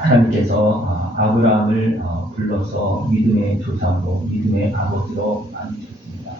하나님께서 아브라함을 불러서 믿음의 조상으로, 믿음의 아버지로 만드셨습니다.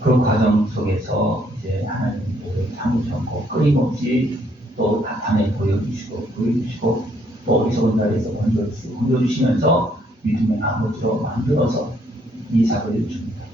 그 과정 속에서 이제 하나님께서 참으셨고, 끊임없이 또 나타내 보여주시고 또 어리석은 자리에서 건져주시면서 믿음의 아버지로 만들어서 이삭을 줍니다.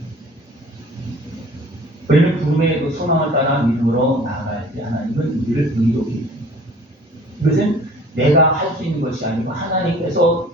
우리는 부름의 그 소망을 따라 믿음으로 나아갈 때 하나님은 우리를 의롭게 해줍니다. 이것은 내가 할 수 있는 것이 아니고 하나님께서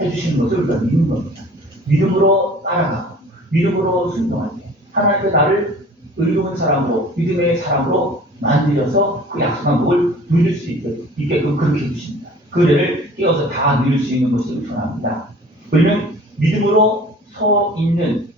해주시는 것을 우리가 믿는 겁니다. 믿음으로 따라가고 믿음으로 순종할 때 하나님께서 나를 의로운 사람으로, 믿음의 사람으로 만들어서 그 약속한 복을 누릴 수 있게끔 그렇게 해주십니다. 그 은혜를 깨어서 다 누릴 수 있는 것을 전합니다. 우리는 믿음으로 서 있는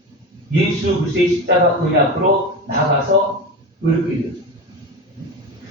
예수 그리스도의 십자가 은혜 앞으로 나아가서 의롭게 되었습니다.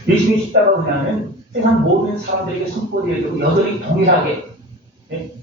예수님의 십자가 은혜는 세상 모든 사람들에게 선포되어 있고 여전히 동일하게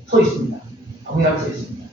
서 있습니다. 동일하게 서 있습니다.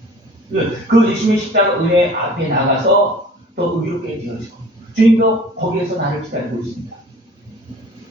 그 예수님의 십자가 은혜 앞에 나가서 더 의롭게 되어지고 주님도 거기에서 나를 기다리고 있습니다.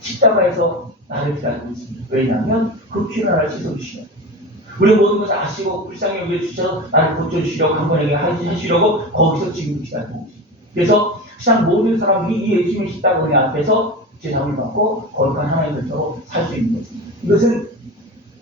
십자가에서 나를 기다리고 있습니다. 왜냐하면 그 피로 나를 씻어주시면 우리의 모든 것을 아시고 불쌍히 여겨주셔서 나를 고쳐주시려고 한 번에 해주시려고 거기서 지금 기다리고 있습니다. 그래서 세상 모든 사람들이 이 예수님의 십자가 은혜 앞에서 제사함을 받고 거룩한 하나님의 백성으로 살 수 있는 것입니다. 이것은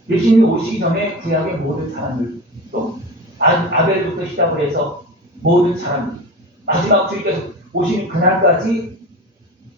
예수님이 오시기 전에 구약의 모든 사람들, 또 아벨부터 시작을 해서 모든 사람들이 마지막 주님께서 오시는 그날까지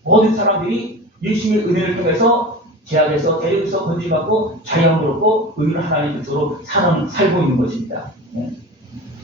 모든 사람들이 예수님의 은혜를 통해서 제약에서 대륙에서 건지받고 자유함을 얻고 의를 하나님의 백성으로 살고 있는 것입니다.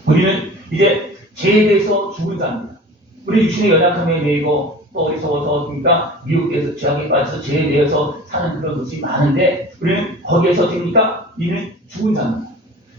우리는 이제 죄에 대해서 죽은 자입니다. 우리 육신의 연약함에 대하고 또 어리석어서 그러니까 미혹돼서 죄악에 빠져서 죄에 대해서 사는 그런 것이 많은데 우리는 거기에서 됩니까? 이는 죽은 자입니다.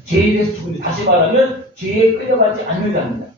죄에 대해서 죽은 자. 다시 말하면 죄에 끌려가지 않는 자입니다.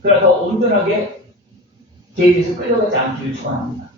그러나 더 온전하게 죄에 대해서 끌려가지 않기를 축원합니다.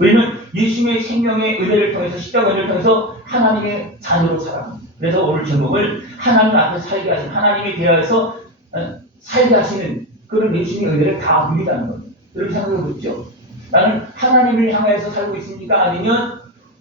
우리는 예수님의 생명의 은혜를 통해서 십자가 은혜를 통해서 하나님의 자녀로 살아갑니다. 그래서 오늘 제목을 하나님 앞에 살게 하시는 하나님에 대하여서 살게 하시는 그런 예수님의 은혜를 다 누리다는 겁니다. 여러분 생각해 보십시오. 나는 하나님을 향해서 살고 있습니까? 아니면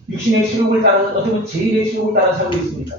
육신의 식욕을 따라서 어쩌면 죄의 식욕을 따라 살고 있습니까?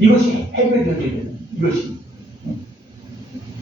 이것이 해결되어야 됩니다. 이것이.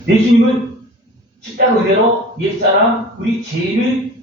예수님은 십자가 은혜로 옛사람 우리 죄를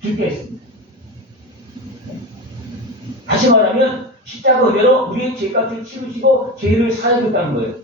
죽게 했습니다. 다시 말하면 십자가 은혜로 우리의 죄값을 치르시고 죄를 사해줬다는 거예요.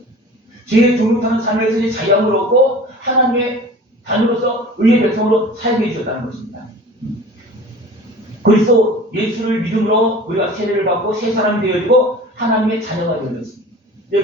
죄의 종로타는 삶에서 자유함을 얻고 하나님의 자녀로서 의의 백성으로 살게 해주셨다는 것입니다. 그리스도 예수를 믿음으로 우리가 세례를 받고 새 사람이 되어지고 하나님의 자녀가 되어졌습니다.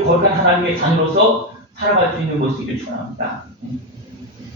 거룩한 하나님의 자녀로서 살아갈 수 있는 모습을 축원합니다.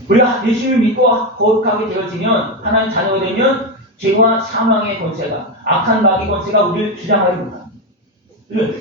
우리가 예수를 믿고 거룩하게 되어지면 하나님 자녀가 되면 죄와 사망의 권세가 악한 마귀 권세가 우리를 주장하지 못합니다.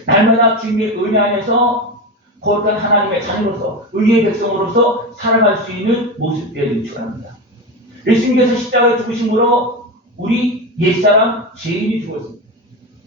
날마다 주님의 은혜 안에서 거룩한 하나님의 자녀로서 의의 백성으로서 살아갈 수 있는 모습들을 축원합니다. 예수님께서 십자가에 죽으심으로 우리 옛사람 죄인이 죽었습니다.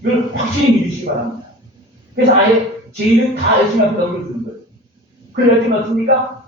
이걸 확실히 믿으시기 바랍니다. 그래서 아예 죄인은 다 예수님 앞에 넘겨주는 거예요. 그래야지 맞습니까?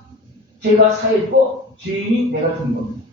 죄가 사해지고 죄인이 내가 죽는 겁니다.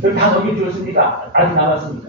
그럼 다 넘겨주었습니까? 아직 남았습니까?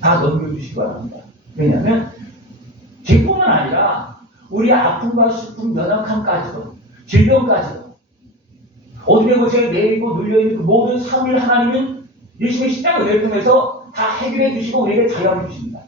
다 넘겨주시기 바랍니다. 왜냐하면 죄뿐만 아니라 우리 아픔과 슬픔, 연약함까지도 질병까지도 어둠의 곳에 내리고 눌려있는 그 모든 삶을 하나님은 예수님의 십자가 은혜를 통해서 다 해결해 주시고 우리에게 자유함을 주십니다.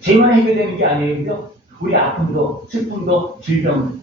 죄만 해결되는 게 아니에요. 그죠? 우리 아픔도 슬픔도 질병도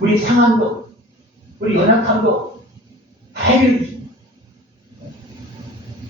우리 상함도 우리 연약함도 다 해결해 주십니다.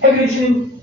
해결해 주시는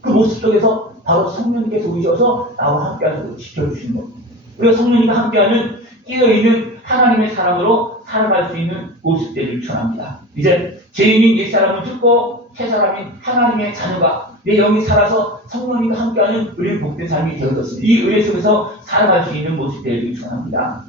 그 모습 속에서 바로 성령님께서 오셔서 나와 함께 하셔서 지켜주시는 겁니다. 우리가 성령님과 함께하는 끼어있는 하나님의 사람으로 살아갈 수 있는 모습들을 추천합니다. 이제 죄인인 옛사람을 죽고 새사람인 하나님의 자녀가 내 영이 살아서 성령님과 함께하는 의의 복된 삶이 되어졌습니다. 이 의의 속에서 살아갈 수 있는 모습들을 추천합니다.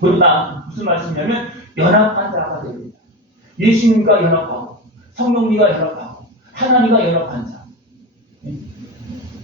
그러나 무슨 말씀이냐면 연합한 자가 되어야 됩니다. 예수님과 연합하고 성령님과 연합하고 하나님과 연합한 자.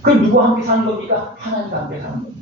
그럼 누구와 함께 사는 겁니까? 하나님과 함께 사는 겁니다.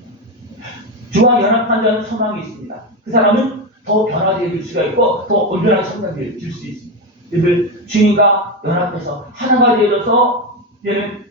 주와 연합한 자는 소망이 있습니다. 그 사람은 더 변화되어 줄 수가 있고 더 온전한 성장되어 줄 수 있습니다. 이들 주님과 연합해서 하나가 되어서 얘는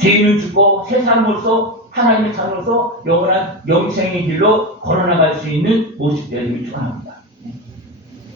죄인은 죽고 새 사람으로서 하나님의 자녀로서 영원한 영생의 길로 걸어나갈 수 있는 모습 되기를 축원합니다.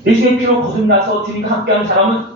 예수님의 피로 거듭나서 주님과 함께하는 사람은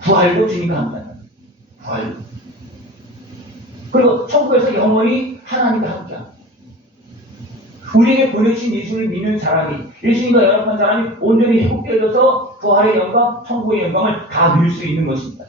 부활도 주님과 함께한다. 부활. 그리고 천국에서 영원히 하나님과 함께합니다. 우리에게 보내신 예수를 믿는 사람이, 예수님과 연합한 사람이 온전히 회복되어서 부활의 영광, 천국의 영광을 다 누릴 수 있는 것입니다.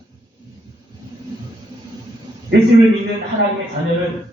예수를 믿는 하나님의 자녀는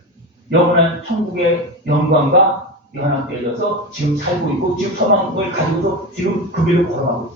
영원한 천국의 영광과 연합되어서 지금 살고 있고 지금 소망을 가지고서 지금 그 길을 걸어가고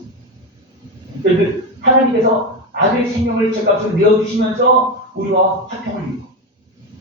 있습니다. 하나님께서 아들의 생명을 죄값으로 내어주시면서 우리와 화평을 이루고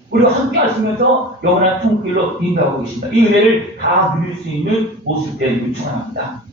우리와 함께 하시면서 영원한 천국 길로 인도하고 계십니다. 이 은혜를 다 누릴 수 있는 모습들을 축원합니다.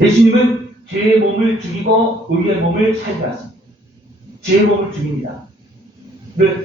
예수님은 죄의 몸을 죽이고 의의 몸을 살게 하십니다. 죄의 몸을 죽입니다.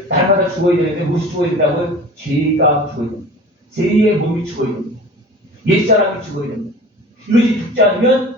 날마다 죽어야 되는데 무엇이 죽어야 된다고요? 죄가 죽어야 됩니다. 죄의 몸이 죽어야 됩니다. 옛사람이 죽어야 됩니다. 이것이 죽지 않으면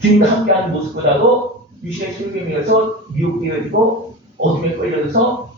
주님과 함께하는 모습보다도 유신의 설명이어서 미혹되어지고 어둠에 끌려서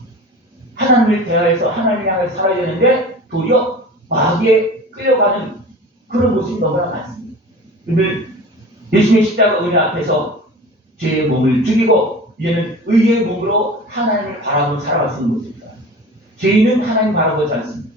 하나님을 대하여서 하나님을 향해 살아야 되는데 도리어 마귀에 끌려가는 그런 모습이 너무나 많습니다. 오늘 예수님의 십자가 은혜 앞에서 죄의 몸을 죽이고 이제는 의의 몸으로 하나님을 바라보고 살아갈 수 있는 모습입니다. 죄인은 하나님 바라보지 않습니다.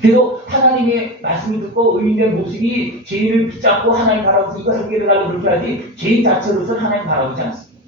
그래도 하나님의 말씀을 듣고 의인된 모습이 죄인을 붙잡고 하나님 바라보고 이거 해결해달라고 그렇게 하지 죄인 자체로서는 하나님 바라보지 않습니다.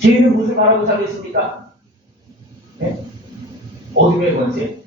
죄인은 무엇을 바라보고 살겠습니까? 네? 어둠의 권세.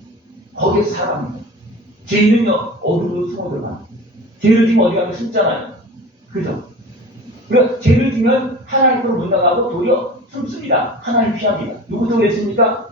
거기에서 살아갑니다. 죄인은요, 어둠으로 숨어들어갑니다. 죄를 지면 어디 가면 숨잖아요. 그죠? 그러니까 죄를 지면 하나님으로 못 나가고 도리어 숨습니다. 하나님 피합니다. 누구도 그랬습니까?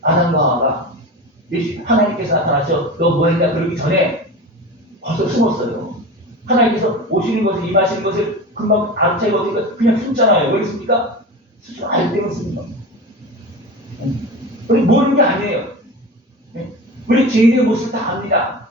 아담과 하와가 하나님께서 나타나셔. 너 뭐 했냐? 그러기 전에 벌써 숨었어요. 하나님께서 오시는 것을, 임하시는 것을 금방 암차에 어떻게 그냥 숨잖아요. 왜 있습니까? 스스로 알 때문에 쓰는 겁니다. 우리 모르는 게 아니에요. 우리 죄인의 모습을 다 압니다.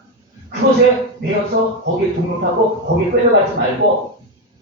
그것에 매여서 거기에 등록하고 거기에 끌려가지 말고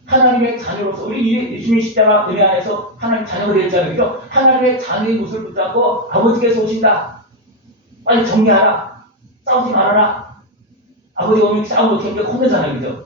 하나님의 자녀로서 우리 예수님의 십자가 은혜 안에서 하나님 자녀가 되었잖아요. 하나님의 자녀의 모습을 붙잡고 아버지께서 오신다. 빨리 정리하라. 싸우지 말아라. 아버지가 오면 싸우면 어떻게 혼내잖아요. 그죠?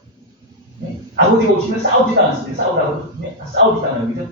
아버지가 오시면 싸우지도 않습니다. 싸우라고 싸우지도 않아요. 그죠?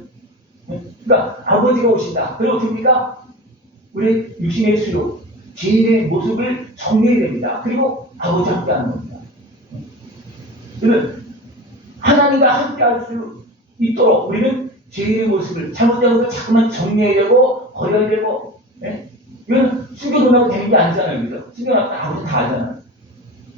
그러니까 아버지가 오신다. 그리고 어떻습니까? 우리 육신의 수요, 죄인의 모습을 정리해야 됩니다. 그리고 아버지와 함께하는 겁니다. 그러면 하나님과 함께할 수 있도록 우리는 죄인의 모습을 잘못된 것을 자꾸만 정리해야 되고 버려야 되고 이건 숨겨놓으면 되는 게 아니잖아요. 그죠? 숨겨놓으면 아버지 다 알잖아요.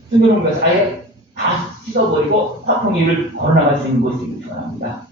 숨겨놓은 것을 아예 다 씻어버리고 화평이를 걸어나갈 수 있는 것을 축원합니다.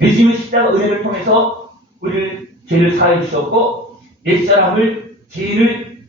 예수님의 십자가 은혜를 통해서 우리를 죄를 사해 주셨고 옛사람을 죄인을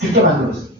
죽게 만들었습니다.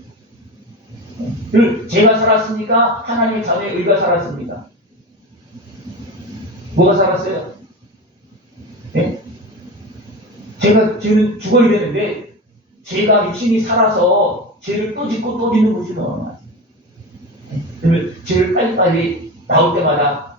죄가 살았습니까? 하나님의 자녀의 의가 살았습니다. 뭐가 살았어요? 네? 죄는 죽어야 되는데 죄가 육신이 살아서 죄를 또 짓고 또 짓는 것이 너무 많아요. 그러면 죄를 빨리빨리 나올 때마다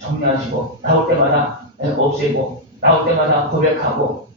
정리하시고 나올 때마다 없애고 나올 때마다 고백하고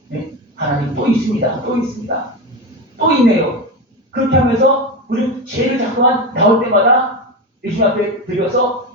하나님 또 있습니다. 또 있습니다. 또 있네요. 그렇게 하면서 우리는 죄를 자꾸만 나올 때마다 예수님 앞에 드려서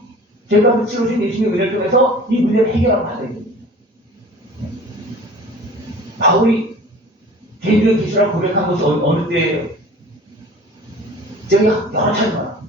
죄값을 치르신 예수님의 은혜를 통해서 이 문제를 해결하고 받아야 됩니다. 바울이 죄인들의 계시라고 고백한 것이 어느 때예요? 제가 여러 차례 말합니다.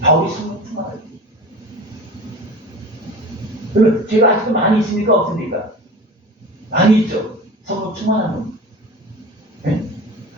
바울이 성령 충만할 때. 그러면 죄가 아직도 많이 있습니까? 없습니까? 많이 있죠. 성령 충만하면.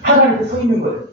하나님 앞에 서 있는 거예요.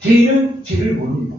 죄인은 죄를 모릅니다.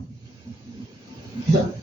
그죠?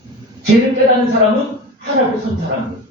죄를 깨닫는 사람은 하나님 앞에 선 사람이에요.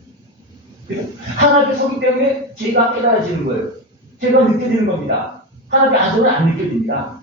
그죠? 하나님 앞에 서기 때문에 죄가 깨달아지는 거예요. 죄가 느껴지는 겁니다. 하나님 앞에 안 서면 안 느껴집니다.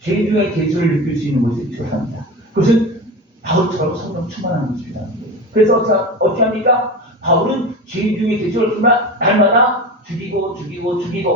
죄 중에 개수를 느낄 수 있는 것이 필요합니다. 그것은 바울처럼 성령 충만하는 것이 필요합니다. 그래서 어떻게 합니까? 바울은 죄인 중에 개수를 쓰면 날마다 죽이고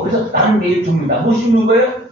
그래서 나는 매일 죽는다. 뭐 죽는 거예요?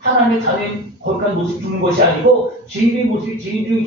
하나님의 자녀인 거룩한 모습이 죽는 것이 아니고 죄인의 모습이 죄인 중에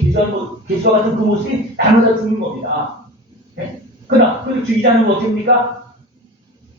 개수와 같은 그 모습이 날마다 죽는 겁니다. 그러나 그걸 죽이지 않으면 어떻게 됩니까?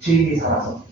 죄인이 살아서,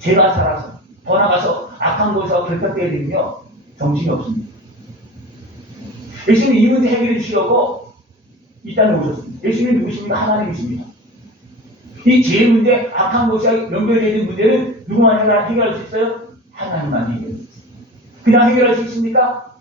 죄가 살아서, 더 나가서 악한 것에서 결탁되게 되면요, 정신이 없습니다. 예수님은 이 문제 해결해 주시려고 이 땅에 오셨습니다. 예수님은 누구십니까? 하나님이십니다. 이 죄의 문제, 악한 것이 연결되어 있는 문제는 누구만 해결할 수 있어요? 하나님만 해결할 수 있어요. 그냥 해결할 수 있습니까?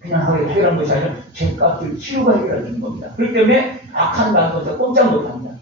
그냥 해결한 것이 아니라 죄값을 치르고 해결해 주는 겁니다. 그렇기 때문에 악한 것을 꼼짝 못합니다.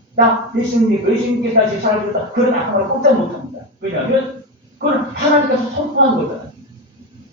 예수님께서 다시 살아주셨다. 그런 악한 걸 꼼짝 못합니다. 왜냐하면 그건 하나님께서 선포한 거잖아요.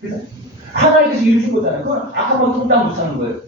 그래서 하나님께서 이루신 거잖아요. 그건 악한 걸 꼼짝 못하는 거예요.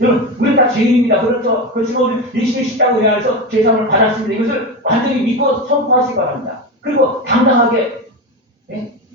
여러분, 우리 다 죄인입니다. 그렇죠? 그렇지만 우리 예수님의 십자가에 의해서 죄사함을 받았습니다. 이것을 완전히 믿고 선포하시기 바랍니다. 그리고 당당하게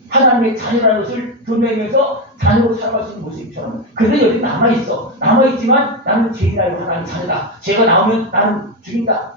하나님의 자녀라는 것을 드러내면서 자녀로 살아갈 수 있는 모습처럼. 그런데 여기 남아있어. 남아있지만 나는 죄인이라고 하나님 자녀다. 죄가 나오면 나는 죽인다.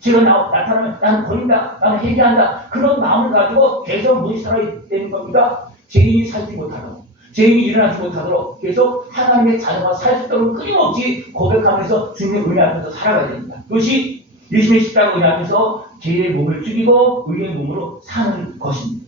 죄가 나타나면 나는 버린다. 나는 회개한다. 그런 마음을 가지고 계속 무엇이 살아야 되는 겁니까? 죄인이 살지 못하도록. 죄인이 일어나지 못하도록 계속 하나님의 자녀가 살 수 있도록 끊임없이 고백하면서 주님의 은혜 앞에서 살아가야 됩니다. 그것이 예수님의 십자가 은혜 앞에서 죄의 몸을 죽이고 의의 몸으로 사는 것입니다.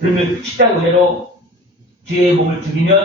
그러면 십자가 은혜로 죄의 몸을 죽이면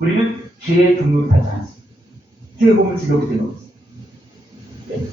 우리는 죄의 종류를 받지 않습니다. 죄의 몸을 죽였기 때문에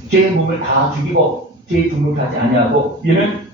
죄의 몸을 다 죽이고 죄의 종류를 받지 아니하고 이는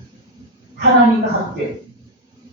하나님과 함께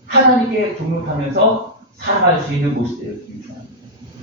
하나님께 종료하면서 살아갈 수 있는 모습들을 유추합니다.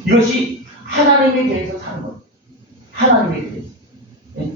이것이 하나님에 대해서 사는 겁니다. 하나님에 대해서.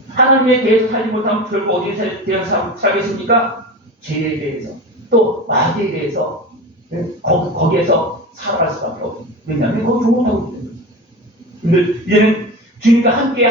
하나님에 대해서 살지 못하면 결국 어디에 대해서 살겠습니까? 죄에 대해서. 또 마귀에 대해서 거기에서 살아갈 수밖에 없습니다. 왜냐하면 거기 종못하고 있기 때문에. 근데 이제는 주님과 함께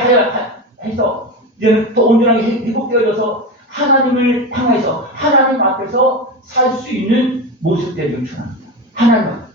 해서 이제는 또 온전하게 회복되어져서 하나님을 향해서 하나님 앞에서 살 수 있는 모습들을 유추합니다. 하나님 앞에.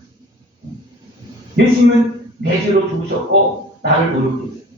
예수님은 내 죄로 죽으셨고 나를 모욕해 주셨어요.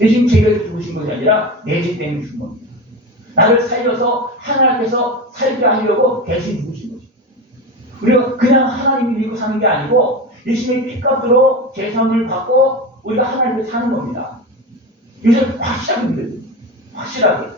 예수님 죄로 죽으신 것이 아니라 내 죄 때문에 죽은 겁니다. 나를 살려서 하나님께서 살게 하려고 대신 죽으신 거죠. 우리가 그냥 하나님을 믿고 사는 게 아니고 예수님의 피값으로 제사함을 받고 우리가 하나님을 사는 겁니다. 이것을 확실하게 믿어야 돼요.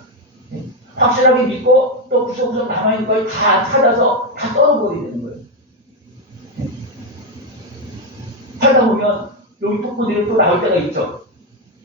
확실하게 믿고 또 구석구석 남아있는 걸 다 찾아서 다 떨어버리게 되는 거예요. 살다 보면 여기 톡보들이 또 나올 때가 있죠.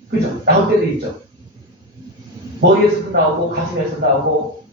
그죠? 나올 때도 있죠. 머리에서도 나오고 가슴에서 나오고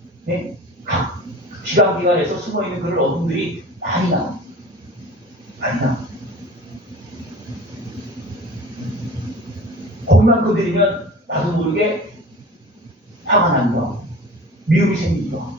각 기관기관에서 숨어있는 그런 어둠들이 많이 나옵니다. 거기만 건드리면 나도 모르게 화가 나기도 하고 미움이 생기기도 하고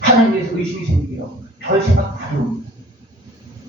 하나님에 대해서 의심이 생기기도 하고 별 생각 다 해옵니다.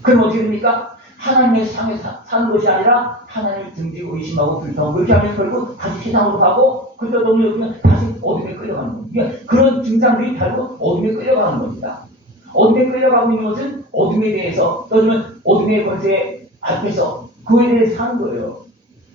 그럼 어떻게 됩니까? 하나님의 상에 사는 것이 아니라 하나님을 등지고 의심하고 불평하고 그렇게 하면 결국 다시 세상으로 가고 그때 보면 다시 어둠에 끌려가는 겁니다. 그런 증상들이 결국 어둠에 끌려가는 겁니다. 어둠에 끌려가고 있는 것은 어둠에 대해서 또는 어둠의 권세 앞에서 그에 대해서 사는 거예요.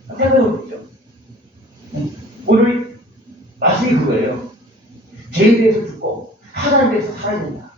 생각해보십시오. 오늘 말씀이 그거예요. 죄에 대해서 죽고 하나님에 대해서 살아야 된다.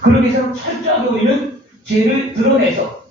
그러기 위해서는 철저하게 우리는 죄를 드러내서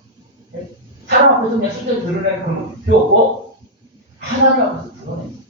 사람 앞에서 그냥 실제로 드러내는 그런 필요 없고 하나님 앞에서 드러내서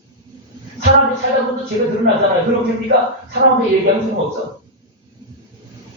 사람 앞에 살다 보면 죄가 드러나잖아요. 그렇게 됩니까? 사람 앞에 얘기하면 소용없어.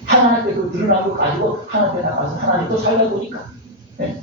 하나님 앞에 그 드러난 거 가지고 하나님 앞에 나가서 하나님 또 살다 보니까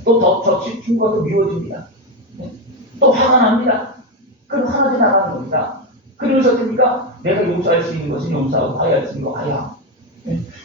또 더 적신 것도 미워집니다. 또 화가 납니다. 그럼 하나님 나가는 겁니다. 그러면서 어떻습니까? 내가 용서할 수 있는 것은 용서하고 화해할 수 있는 거 화해하고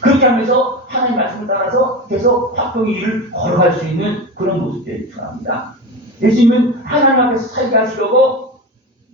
그렇게 하면서 하나님 말씀을 따라서 계속 화평의 일을 걸어갈 수 있는 그런 모습들이 필요합니다. 예수님은 하나님 앞에서 살게 하시려고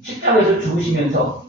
십자가에서 죽으시면서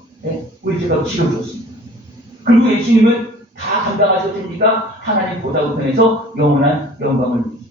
우리 죄가 치러주었습니다. 그리고 예수님은 다 감당하셨을 테니까 하나님 보다 우편에서 영원한 영광을 누리십니다.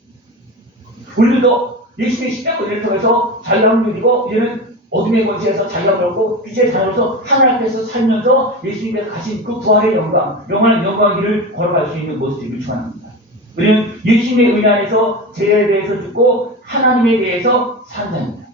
우리들도 예수님의 십자가를 통해서 자유함을 누리고 이제는 어둠의 권세에서 자유함을 얻고 빛의 자녀로서 하나님 앞에서 살면서 예수님께서 가신 그 부활의 영광, 영원한 영광의 길을 걸어갈 수 있는 모습을 축원합니다. 우리는 예수님의 은혜 안에서 죄에 대해서 죽고 하나님에 대해서 산다입니다.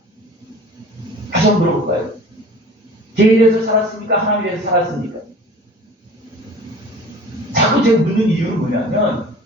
다시 한번 물어볼까요? 죄에 대해서 살았습니까? 하나님에 대해서 살았습니까? 자꾸 제가 묻는 이유는 뭐냐면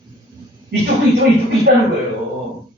이쪽도 있다는 거예요.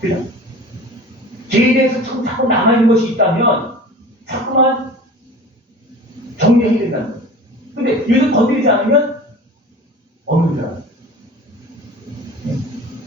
그냥 죄에 대해서 자꾸 남아있는 것이 있다면 자꾸만 정리해야 된다는 거예요. 근데 이것을 건드리지 않으면 없는 사람.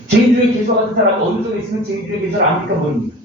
제인주의 개수 같은 사람은 어느 쪽에 있으면 제인주의 개수를 압니까? 모릅니까?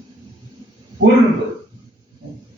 모르는 거예요.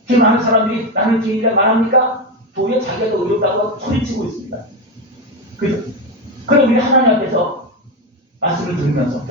지금 많은 사람들이 나는 제인이라 말합니까? 도리어 자기가 더 어렵다고 소리치고 있습니다. 그래서 우리 하나님 앞에서 말씀을 들으면서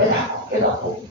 깨닫고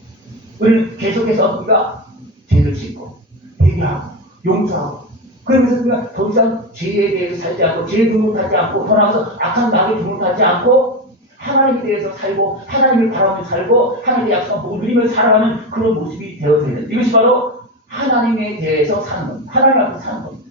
우리는 계속해서 우리가 죄를 짓고 회개하고 용서하고 그러면서 우리가 더 이상 죄에 대해서 살지 않고 죄에 등록하지 않고 더 나아가서 악한 낙에 등록하지 않고 하나님에 대해서 살고 하나님을 바라보며 살고 하나님의 약속을 보고 누리면서 살아가는 그런 모습이 되어져야 된다. 이것이 바로 하나님에 대해서 사는 겁니다. 하나님 앞에서 사는 겁니다.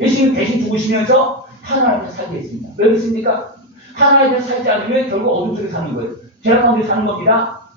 예수님 대신 죽으시면서 하나님 앞에서 살게 했습니다. 왜 그렇습니까? 하나님 앞에서 살지 않으면 결국 어둠 속에 사는 거예요. 죄악 가운데 사는 겁니다.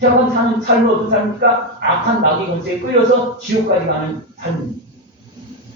죄악 가운데 사는 삶은 어떤 삶입니까? 악한 낙의 권세에 끌려서 지옥까지 가는 삶입니다.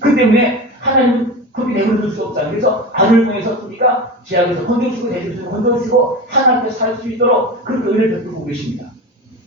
그 때문에 하나님은 그렇게 내버려둘 수 없잖아요. 그래서 아들을 통해서 우리가 죄악에서 건져주시고 대주시고 건져주시고 하나님 앞에서 살 수 있도록 그렇게 은혜를 베풀고 계십니다.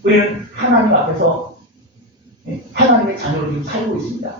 우리는 하나님 앞에서 하나님의 자녀로 지금 살고 있습니다.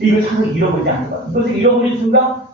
이걸 항상 잃어버리지 않는 것. 이것을 잃어버린 순간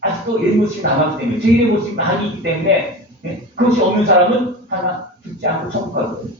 아직도 옛 모습이 남았기 때문에 죄인의 모습이 많이 있기 때문에 그것이 없는 사람은 하나 죽지 않고 천국 가거든요.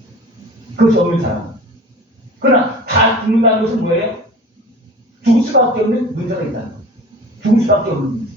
그것이 없는 사람은. 그러나 다 죽는다는 것은 뭐예요? 죽을 수밖에 없는 문제가 있다는 거예요. 죽을 수밖에 없는 문제.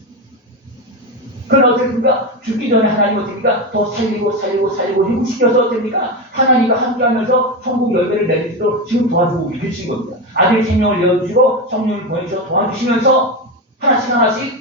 그러나 어떻습니까? 죽기 전에 하나님 어떻습니까? 더 살리고 회복시켜서 어떻습니까? 하나님과 함께하면서 천국 열매를 맺을 수 있도록 지금 도와주고 계신 겁니다. 아들의 생명을 내어주시고 성령을 보내주셔서 도와주시면서 하나씩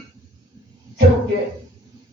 새롭게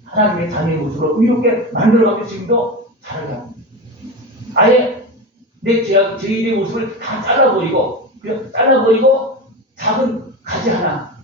하나님의 자녀의 모습으로 의롭게 만들어가며 지금도 자라게 합니다. 아예 내 죄인의 모습을 다 잘라버리고 작은 가지 하나.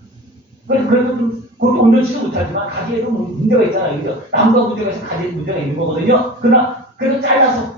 그래도 좀 그것도 온전치도 못하지만 가지에도 문제가 있잖아요. 그죠? 나무가 문제가 있으면 가지에 문제가 있는 거거든요. 그러나 그래도 잘라서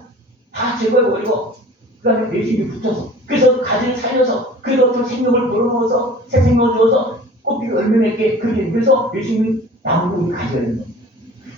다 제거해버리고 그 다음에 내심이 붙어서 그래서 가지를 살려서 그래도 어떤 생명을 불어넣어서 새 생명을 주어서 꽃피고 열매 맺게 그렇게 그래서 내심이 나무고 우리 가지가 되는 겁니다.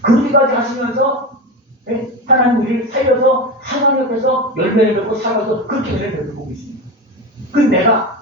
그렇게까지 하시면서 하나님 우리를 살려서 하나님 앞에서 열매를 맺고 살아서 그렇게 열매를 맺고 계십니다. 그 내가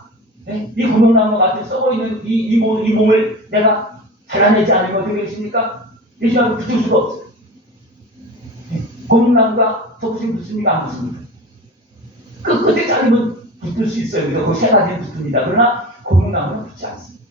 이 구멍나무 같은 썩어있는 이 몸을 내가 잘라내지 않으면 어떻게 되겠습니까? 예수님을 붙을 수가 없어요. 구멍나무가 덮으시면 붙습니까? 안 붙습니까? 그 끝에 자르면 붙을 수 있어요. 그래서 그 세 가지는 붙습니다. 그러나 구멍나무는 붙지 않습니다.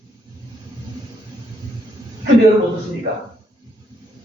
근데 여러분 어떻습니까?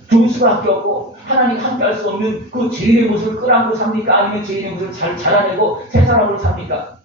죽을 수밖에 없고 하나님 함께 할 수 없는 그 죄인의 모습을 끌어안고 삽니까? 아니면 죄인의 모습을 잘 자라내고 새 사람으로 삽니까?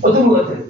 어떤 것 같아요?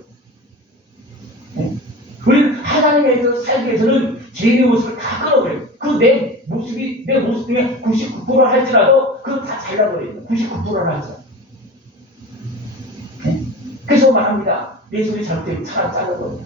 우리는 하나님에서 살기 위해서는 죄인의 모습을 다 끌어버려요. 그 내 모습 중에 99% 할지라도 그건 다 잘라버려요. 99%를 할지라도. 그래서 말합니다. 내 손이 잘못되면 차라 잘라버려.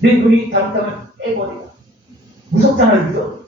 내 눈이 잘못하면 빼버려. 무섭잖아요. 그죠?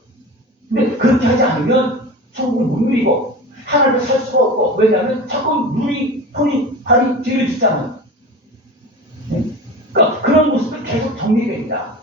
근데 그렇게 하지 않으면 천국을 못 누리고 하나님을 살 수가 없고 왜냐하면 자꾸 눈이, 손이, 발이 죄를 짓잖아요. 그러니까 그런 모습을 계속 정리됩니다.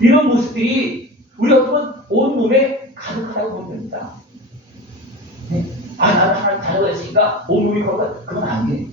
이런 모습들이 우리가 보면 온몸에 가득하다고 보면 됩니다. 나는 하나님 자녀가 있으니까 온몸이 거룩하다. 그건 아니에요.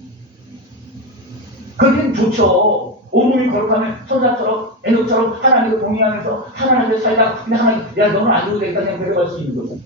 그렇게는 좋죠. 온몸이 거룩하면 천사처럼 에녹처럼 하나님과 동의하면서 하나님과 살다가 근데 하나님 너는 안 줘도 되니까 그냥 데려갈 수 있는 거죠.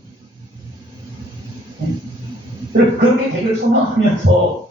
그렇게 되기를 소망하면서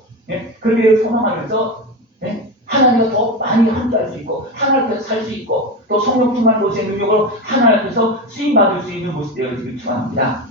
하나님과 더 많이 함께할 수 있고 하나님 앞에서 살 수 있고 또 성령 충만 도시의 능력으로 하나님 앞에서 쓰임받을 수 있는 모습이 되어지길 축원합니다.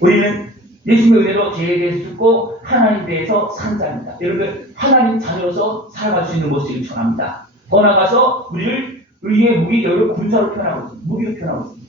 우리는 예수님의 은혜로 죄에 대해서 죽고 하나님에 대해서 산 자입니다. 여러분 하나님 자녀로서 살아갈 수 있는 모습을 축원합니다. 더 나아가서 우리를 의의 무기 여러 군사로 표현하고 있습니다. 무기로 표현하고 있습니다.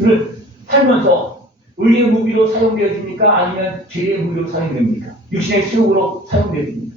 우리를 살면서 의의 무기로 사용되어집니까? 아니면 죄의 무기로 사용됩니까? 육신의 수욕으로 사용되어집니까?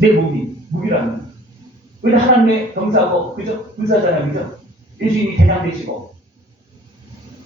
내 몸이 무기라는 우리 하나님의 병사고 그죠? 군사잖아요. 그죠? 예수님이 대장 되시고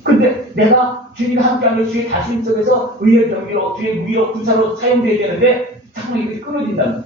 근데 내가 주님과 함께하는 주의 다스림 속에서 의의 병기로 주의 무기로 군사로 사용되어야 되는데 자꾸 이것이 끊어진다는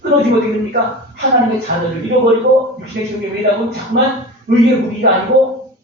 끊어지면 어떻게 됩니까? 하나님의 자녀를 잃어버리고 육신의 수욕에 매이다 보면 자꾸만 의의 무기가 아니고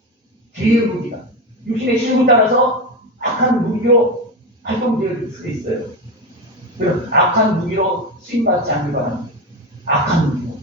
죄의 무기가 육신의 실력을 따라서 악한 무기로 활동될 수도 있어요. 그래서 악한 무기로 쓰임받지 않길 바랍니다. 악한 무기로.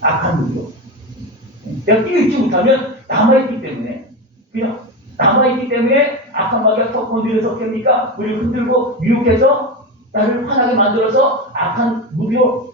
악한 무기로. 내가 뛰어있지 못하면 남아있기 때문에, 그냥 남아있기 때문에 악한 마귀가 턱 건드려서 깹니까? 우리를 흔들고 유혹해서 나를 화나게 만들어서 악한 무기로,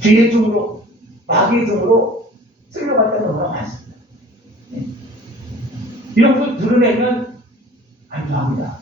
죄의 종으로, 마귀의 종으로 쓰려고 할 때가 너무나 많습니다. 이런 것을 드러내면 안 좋아합니다.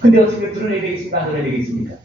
근데 어떻게 드러내야 되겠습니까? 안 드러내야 되겠습니까?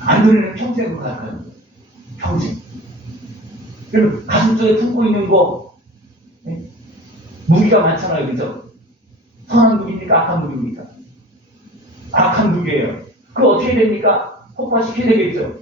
안 드러내면 평생 그거 할 거예요. 평생. 여러분, 가슴속에 품고 있는 거, 무기가 많잖아요. 그죠? 선한 무기입니까? 악한 무기입니까? 악한 무기예요. 그거 어떻게 됩니까? 폭파시켜야 되겠죠?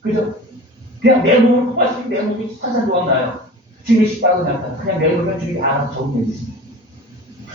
그죠? 그냥 내 몸을 폭파시키면 내 몸이 산산조각 나요. 주님의 십자가 나타나. 그냥 내놓으면 주님이 알아서 적응해 주십니다.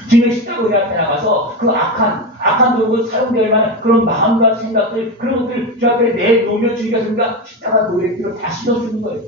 주님의 십자가 앞에 나가서 그 악한 도구를 사용될 만한 그런 마음과 생각들, 그런 것들 주 앞에 내놓으면 주님이 그러니까 십자가 노예끼로 다 씻어주는 거예요.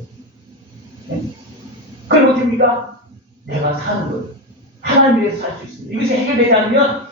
그럼 어떻습니까? 내가 사는 거예요. 하나님 위해서 살 수 있습니다. 이것이 해결되지 않으면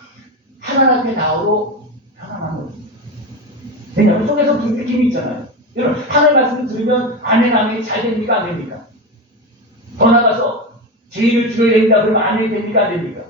하나님 앞에 나오고 편안한 거예요. 왜냐하면 속에서 불느낌이 있잖아요. 여러분, 하나님 말씀을 들으면 아멘 잘 됩니까? 안 됩니까? 더 나가서 죄인을 죽여야 됩니다. 그러면 아멘이 됩니까? 안 됩니까?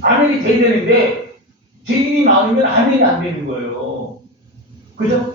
아멘이 돼야 되는데 죄인이 많으면 아멘이 안 되는 거예요. 그죠?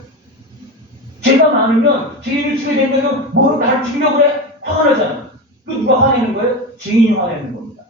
죄가 많으면 죄인을 죽여야 되면 뭐 나를 죽이려고 그래? 화가 나잖아. 그 누가 화내는 거예요? 죄인이 화내는 겁니다.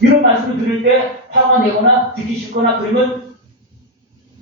이런 말씀을 들을 때 화가 내거나 듣기 싫거나 그러면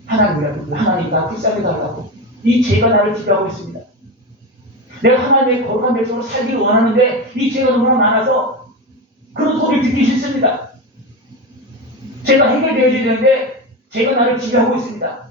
하나님과 불쌍히 달라고 이 죄가 나를 지배하고 있습니다. 내가 하나님의 거룩한 백성으로 살기를 원하는데 이 죄가 너무나 많아서 그런 소리를 듣기 싫습니다. 죄가 해결되어야 되는데 죄가 나를 지배하고 있습니다.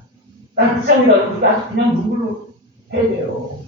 나는 불쌍히 달라고 그냥 눈물로 해야 돼요.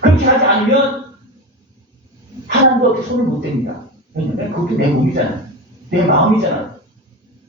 그렇게 하지 않으면 하나님도 어떻게 손을 못 댑니다. 왜냐면 그것도 내 몸이잖아요. 내 마음이잖아요.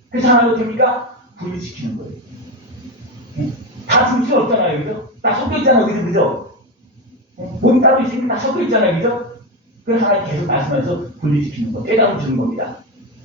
그래서 하나님 어떻습니까? 분리시키는 거예요. 다 숨 수 없잖아요. 그죠? 다 섞여 있잖아요. 그죠? 몸이 따로 있으니까 다 섞여 있잖아요. 그죠? 그래서 하나님 계속 말씀하셔서 분리시키는 거, 깨달음 주는 겁니다.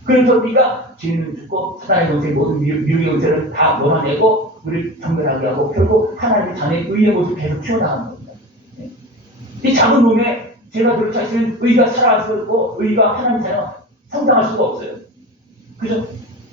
그래서 우리가 죄는 죽고 사단의 권세, 모든 미혹의 권세를 다 몰아내고 우리를 정결하게 하고 결국 하나님의 자녀의 의의 모습을 계속 키워나가는 겁니다. 이 작은 몸에 제가 그렇게 하시면 의가 살아갈 수 없고 의가 하나님 자녀 성장할 수가 없어요. 그죠?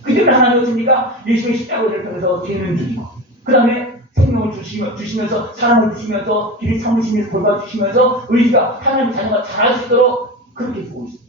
그 때문에 하나님 어떻습니까? 예수의 십자가를 통해서 죄는 죽이고 그 다음에 생명을 주시면서 사랑을 주시면서 길을 참으시면서 돌봐주시면서 의가 하나님의 자녀가 자랄 수 있도록 그렇게 보고 있습니다.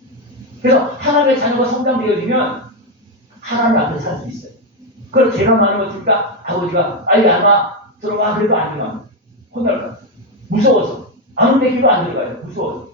그래서 하나님의 자녀가 성장되어지면 하나님 앞에 살 수 있어요. 그래서 제가 말하는 것입니까? 아버지가 아이 아마 들어가 그래도 안 들어가. 혼날 것 같아요. 무서워서. 안 오면 안 들어가요. 무서워서.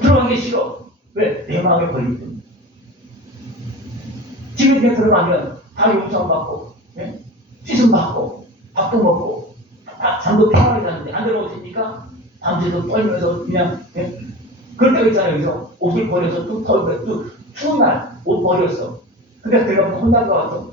들어가기 싫어. 왜? 내 마음에 걸리기 때문에. 지금 그냥 들어가면 다 용서받고 씻음 받고 밥도 먹고 잠도 편하게 자는데 안 들어오십니까? 밤새도 떨면서 그냥 그럴 때가 있잖아요. 그래서 옷을 버려서 또 추운 날 옷 버렸어. 근데 내가 혼날 것 같아.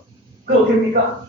그 어떻게 합니까?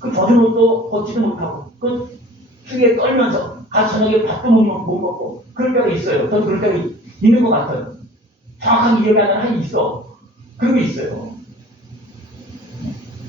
그 젖은 옷도 벗지도 못하고 그 추위에 떨면서 저녁에 밥도 못 먹고 그럴 때가 있어요. 저도 그럴 때가 있는 것 같아요. 정확하게 기억이 안 나는 한이 있어. 그런 게 있어요.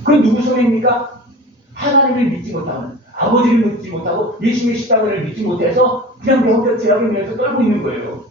그건 누구 손해입니까? 하나님을 믿지 못하는 아버지를 믿지 못하고 예수님의 십자가를 믿지 못해서 그냥 내 혼자 죄악에 밀려서 떨고 있는 거예요.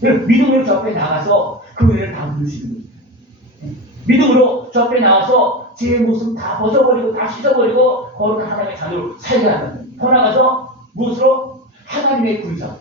믿음으로 저 앞에 나가서 그 은혜를 다 누리시는 거예요. 믿음으로 저 앞에 나와서 제 모습 다 벗어버리고 다 씻어버리고 거룩한 하나님의 자녀로 살게 하는 더 나가서 무엇으로? 하나님의 군사.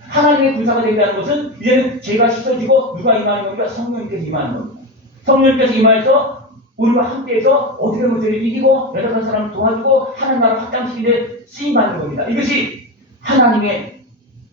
하나님의 군사가 된다는 것은 이제는 죄가 씻어지고 누가 임하는 겁니까? 성령님께서 임하는 겁니다. 성령님께서 임하여서 우리와 함께해서 어떻게 문제를 이기고 연약한 사람을 도와주고 하나님 나라를 확장시키는 데 쓰임받는 겁니다. 이것이 하나님의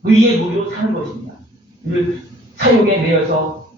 의의 무기로 사는 것입니다. 이를 사욕에 매여서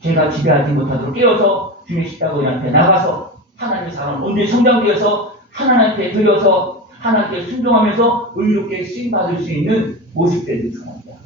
죄가 지배하지 못하도록 깨어서 주님의 십자가한테 나가서 하나님의 사람 온전히 성장되어서 하나님께 드려서 하나님께 순종하면서 의롭게 쓰임받을 수 있는 모습들을 전합니다.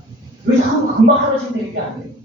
이것이 금방 하루씩 되는 게 아니에요.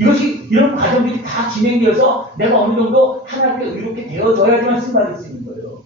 이것이 이런 과정들이 다 진행되어서 내가 어느 정도 하나님께 의롭게 되어져야지만 쓰임받을 수 있는 거예요.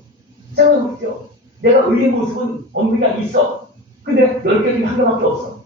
생각해보십시오. 내가 의의 모습은 엄밀히가 있어. 근데 10개 중에 한 개밖에 없어.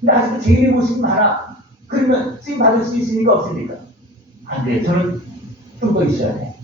근데 아직도 죄인의 모습이 많아. 그러면 쓰임받을 수 있습니까? 없습니까? 안 돼. 저는 좀 더 있어야 돼.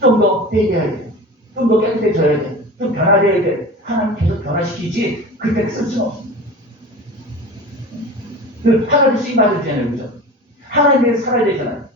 좀 더 회개해야 돼. 좀 더 깨끗해져야 돼. 좀 변화돼야 돼. 하나님 계속 변화시키지 그때 쓸 수는 없습니다. 하나님 쓰임 받으잖아요. 그죠? 하나님에 살아야 되잖아요.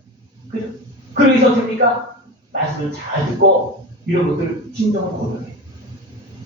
그죠? 그러기서 됩니까? 말씀을 잘 듣고 이런 것들을 진정으로 고려해.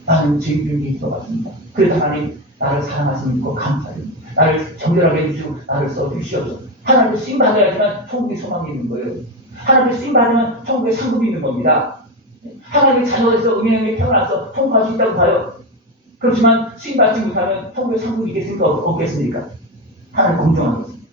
나는 죄인된 게 있어봤습니다. 그래서 하나님 나를 사랑하시는 거 감사드립니다. 나를 정결하게 해주시고 나를 써주시옵소서. 하나님께 쓰임 받아야지만 천국에 소망이 있는 거예요. 하나님께 쓰임 받으면 천국에 상급이 있는 겁니다. 하나님의 자녀에서 은혜에 태어나서 천국 갈 수 있다고 봐요. 그렇지만 쓰임 받지 못하면 천국에 상급이 있겠습니까? 없겠습니까? 하나님 공정하겠습니다.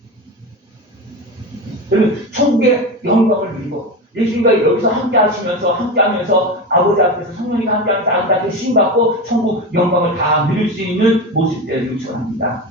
여러분 천국의 영광을 누리고 예수님과 여기서 함께 하면서 아버지 앞에서 성령님과 함께 하면서 아버지 앞에 신받고 천국 영광을 다 누릴 수 있는 모습들을 요청합니다.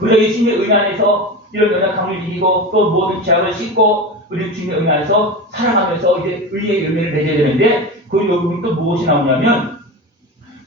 우리가 예수님의 은혜 안에서 이런 연약함을 이기고 또 모든 죄악을 씻고 우리 주님의 은혜 안에서 살아가면서 이제 의의 열매를 맺어야 되는데 그 요금이 또 무엇이 나오냐면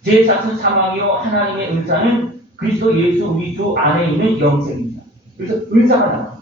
제4층 사망이요 하나님의 은사는 그리스도 예수 우리 주 안에 있는 영생입니다. 그래서 은사가 나와요.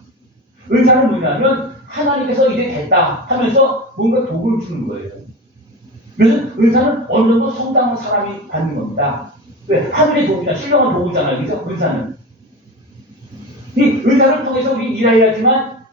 은사는 뭐냐면 하나님께서 이제 됐다 하면서 뭔가 복을 주는 거예요. 그래서 은사는 어느 정도 성당한 사람이 받는 겁니다. 왜? 하늘의 복이나 신령한 복이잖아요. 그래서 은사는. 이 은사를 통해서 우리 일해야지만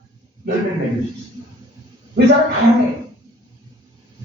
열매를 맺을 수 있습니다. 은사는 다양해요.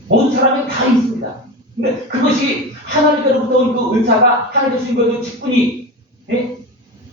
모든 사람이 다 있습니다. 근데 그것이 하나님께로부터 온 그 은사가 하나님의 주신 직분이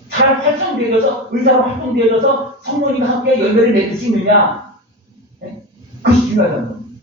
잘 활성되어져서 은사로 활동되어져서 성령님과 함께 열매를 맺을 수 있느냐 그것이 중요하다는 겁니다.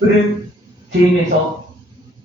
우리는 죄인에서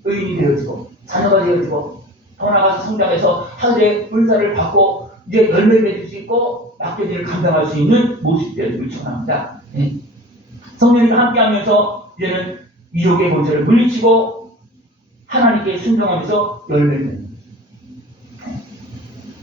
의인이 되어지고 자녀가 되어지고 더 나아가서 성장해서 하늘의 은사를 받고 이제 열매를 맺을 수 있고 맡겨진 일을 감당할 수 있는 모습들을 요청합니다. 성령님과 함께하면서 이제는 유혹의 본체를 물리치고 하나님께 순종하면서 열매를 맺는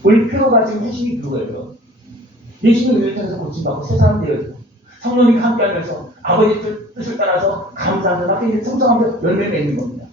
우리 표가 지금 핵심이 그거예요. 예수님의 은혜를 통해서 고침받고 새 사람 되어지고 성령님과 함께하면서 아버지의 뜻을 따라서 감사하면서 맡겨진 일을 성장하면서 열매를 맺는 겁니다.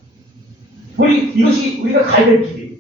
이것이 우리가 가야 될 길이에요.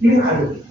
이게 가야 될 길.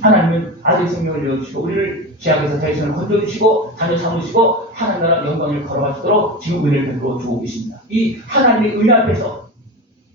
하나님은 아들의 생명을 내어주시고 우리를 죄악에서 대신을 건져주시고 자녀 삼으시고 하나님 나라 영광을 걸어갈 수 있도록 지금 은혜를 베풀어 주고 계십니다. 이 하나님의 은혜 앞에서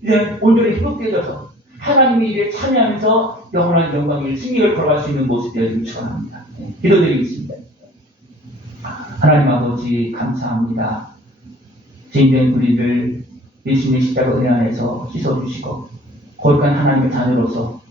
이제 온전히 회복되어져서 하나님이 이제 참여하면서 영원한 영광을 승리를 걸어갈 수 있는 모습 되어지길 축원합니다. 기도드리겠습니다. 하나님 아버지 감사합니다. 죄인된 우리를 예수님의 십자가 은혜 안에서 씻어주시고 거룩한 하나님의 자녀로서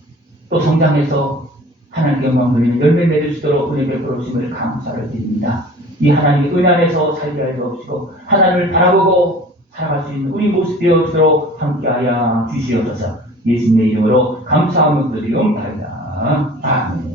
또 성장해서 하나님의 영광 누리는 열매 맺을 수 있도록 은혜 베풀어 주심을 감사를 드립니다. 이 하나님의 은혜 안에서 살게 하여 주옵시고 하나님을 바라보고 살아갈 수 있는 우리 모습 되어주도록 함께하여 주시옵소서. 예수님의 이름으로 감사하며 드리옵나이다. 아멘.